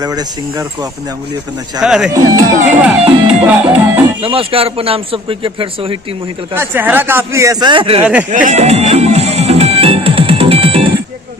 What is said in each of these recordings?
बड़े बड़े सिंगर को अपने उंगलियों पे नचा अरे नमस्कार प्रणाम सबको के फिर से वही टीम वही कल चेहरा काफी है सर। अरे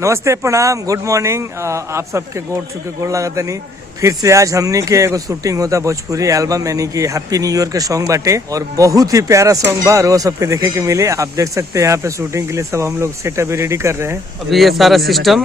नमस्ते प्रणाम गुड मॉर्निंग आप सबके गोड़ छुके गोड़ लगा नहीं फिर से आज हमनी के एगो शूटिंग होता भोजपुरी एल्बम यानी कि हैप्पी न्यू ईयर के सॉन्ग बाटे और बहुत ही प्यारा सॉन्ग बा और वो सबके देखे के मिले। आप देख सकते हैं यहाँ पे शूटिंग के लिए सब हम लोग सेट अभी रेडी कर रहे हैं। अभी ये सारा सिस्टम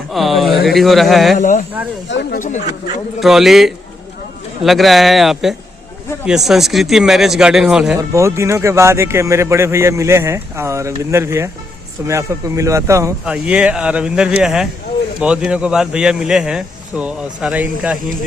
रेडी हो रहा है। ट्रॉली लग रहा है यहाँ पे। ये संस्कृति मैरिज गार्डन हॉल है और बहुत दिनों के बाद एक मेरे बड़े भैया मिले हैं और रविंदर भैया, तो मैं आप सबको मिलवाता हूँ। ये रविंदर भैया है, बहुत दिनों के बाद भैया मिले हैं। तो सारा इनका हिंद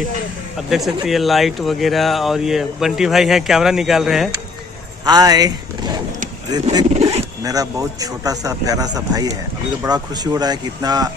आप देख सकते हैं, लाइट वगैरह। और ये बंटी भाई हैं, कैमरा निकाल रहे हैं। हाय ऋतिक मेरा बहुत छोटा सा प्यारा सा भाई है। अभी तो बड़ा खुशी हो रहा है कि इतना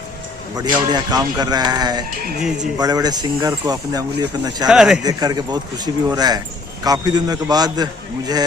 बढ़िया बढ़िया काम कर रहा है। जी जी बड़े बड़े सिंगर को अपने उंगलियों पे नचा रहा है, देख करके बहुत खुशी भी हो रहा है। काफी दिनों के बाद मुझे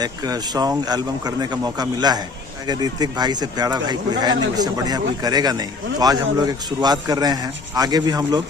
एक सॉन्ग एल्बम करने का मौका मिला है। अगर ऋतिक भाई से प्यारा भाई कोई है नहीं, उससे बढ़िया कोई करेगा नहीं। तो आज हम लोग एक शुरुआत कर रहे हैं, आगे भी हम लोग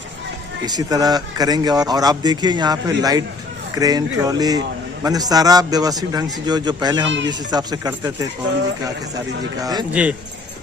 इसी तरह करेंगे। और आप देखिए यहाँ पे लाइट, क्रेन, ट्रॉली, मैंने सारा व्यवस्थित ढंग से जो पहले हम लोग जिस हिसाब से करते थे, पवन जी का, खेसारी जी का जी,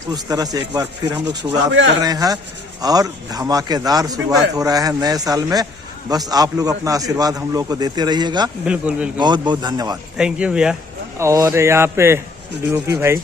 उस तरह से एक बार फिर हम लोग शुरुआत कर रहे हैं और धमाकेदार शुरुआत हो रहा है नए साल में। बस आप लोग अपना आशीर्वाद हम लोग को देते रहिएगा। बिल्कुल बिल्कुल, बहुत बहुत धन्यवाद। थैंक यू भैया। और यहाँ पे डीओपी भाई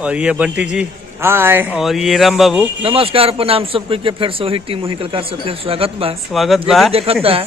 और ये बंटी जी, हाय। और ये राम बाबू, नमस्कार प्रणाम सबको के फिर से वही टीम वही कलकार सबके स्वागत बा देखता है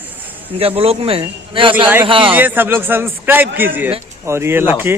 इनका ब्लॉग में। लाइक कीजिए, सब लोग सब्सक्राइब कीजिए। और ये लकी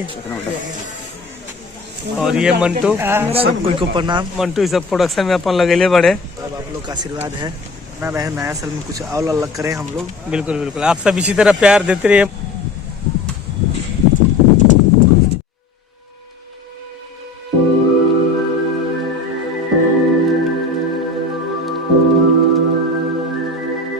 और ये मंटू, सब कोई को प्रणाम। मंटू सब प्रोडक्शन में अपन लगेले बड़े। आप लोग का आशीर्वाद है ना, नया साल में कुछ और अलग करें हम लोग। बिल्कुल बिल्कुल, आप सब इसी तरह प्यार देते रहिए।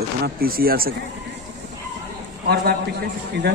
इतना पीसीआर से और बात पीछे इधर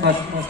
बस बस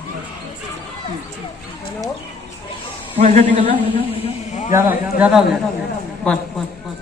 थोड़ा इधर निकलना, ज्यादा हो गया, बस बस बस।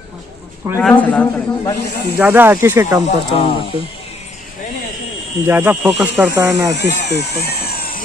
ज्यादा आर्टिस्ट का काम करता हूँ, ज्यादा फोकस करता है ना आर्टिस्ट के ऊपर।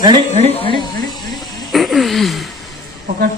Ready ready ready ready focus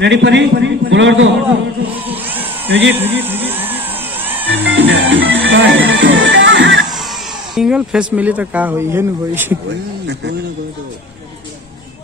ready परी बोलो दो सिंगल फेस मिली तो का होई है न होई।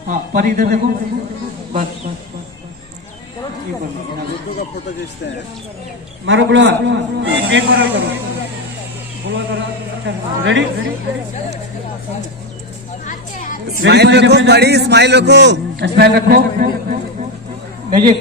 हां पर इधर देखो, बस बस का फोटो खींचते हैं। मारो बोलो, एक बार करो, बोलो करो। रेडी स्माइल रखो, बड़ी स्माइल रखो, स्माइल रखो। म्यूजिक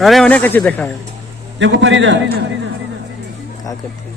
अरे उन्हें कैसे देखा है, देखो पर इधर क्या करते हैं।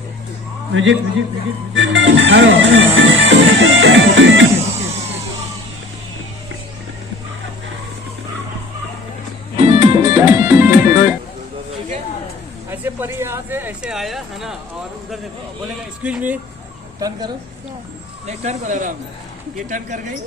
म्यूजिक ऐसे परी यहाँ से ऐसे आया है ना, और उधर देखो बोलेगा एक्सक्यूज मी, टर्न करो, एक टर्न करो आराम से। ये टर्न कर गई,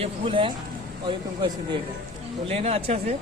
ये फूल है और ये तुमको ऐसे देगा, तो लेना अच्छा से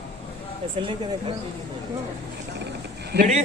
ऐसे लेके देखो। Ready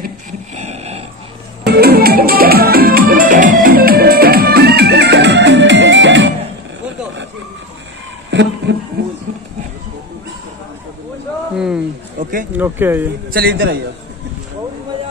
okay okay. चलिए इधर आइए।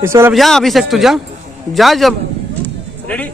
इस वाला जा, अभिषेक तू जा जब रेडी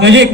म्यूजिक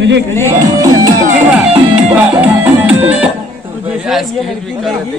जैसे ये लड़की लेगी,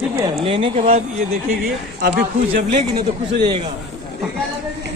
ठीक है, लेने के बाद ये देखेगी, अभी खुश जब लेगी ना तो खुश हो जाएगा,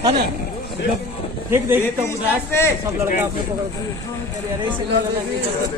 है ना। जब देख देगी तब उदास सब लड़का अपने पकड़ते हैं, अरे ऐसे लड़का नहीं करता।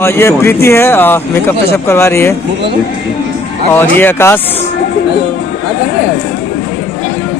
और ये प्रीति है, मेकअप पेशअप करवा रही है, और ये आकाश।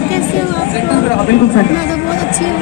कैसे हो आप? मैं तो बहुत अच्छी हूँ।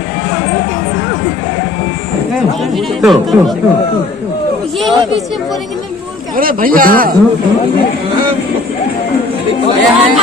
ये ही बीच में बोलेंगे मैं बोल क्या? अरे भैया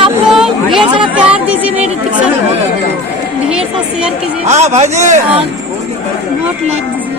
आप लोग ढेर सारा प्यार दीजिए मेरे ऋतिक सर को, ढेर सा शेयर कीजिए, हाँ भाई जी और नोट लाइक दीजिए।